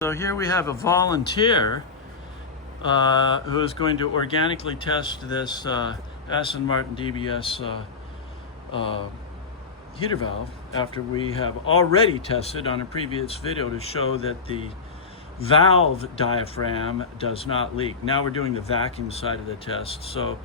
So here we have a volunteer who is going to organically test this Aston Martin DBS heater valve after we have already tested on a previous video to show that the valve diaphragm does not leak. Now we're doing the vacuum side of the test. So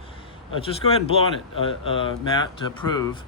just go ahead and blow on it, Matt, to prove.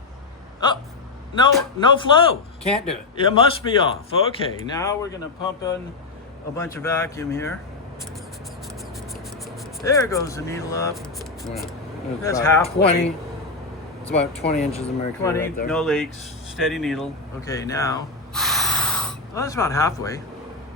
Oh, no flow. Can't do it. It must be off. Okay, now we're gonna pump in a bunch of vacuum here. There goes the needle up. Yeah. That's halfway. 20. It's about 20 inches of mercury 20, right there. no leaks, steady needle. Okay, now, well, that's about halfway.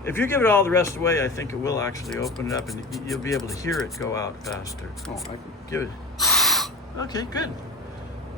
If you give it all the rest away, I think it will actually open it up and you'll be able to hear it go out faster. Oh, I can Give it. Okay, good.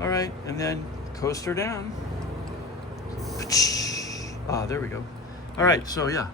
All right, and then coaster down. Ah, there we go. All right, so yeah,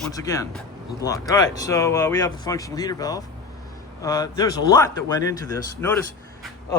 once again, blocked. All right, so we have a functional heater valve. There's a lot that went into this. Notice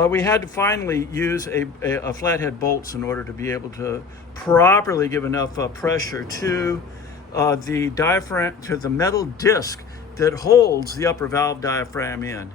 we had to finally use a flathead bolts in order to be able to properly give enough pressure to the diaphragm, to the metal disc that holds the upper valve diaphragm in.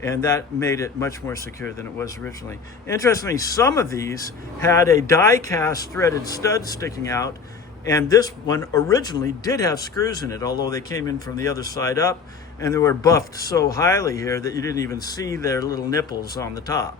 And that made it much more secure than it was originally. Interestingly, some of these had a die-cast threaded stud sticking out, and this one originally did have screws in it, although they came in from the other side up, and they were buffed so highly here that you didn't even see their little nipples on the top.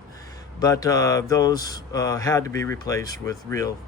But those had to be replaced with real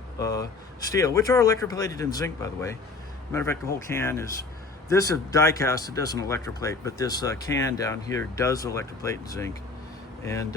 steel, which are electroplated in zinc, by the way. Matter of fact, the whole can is, this is die-cast, it doesn't electroplate, but this can down here does electroplate in zinc. And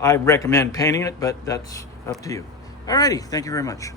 I recommend painting it, but that's up to you. Alrighty, thank you very much.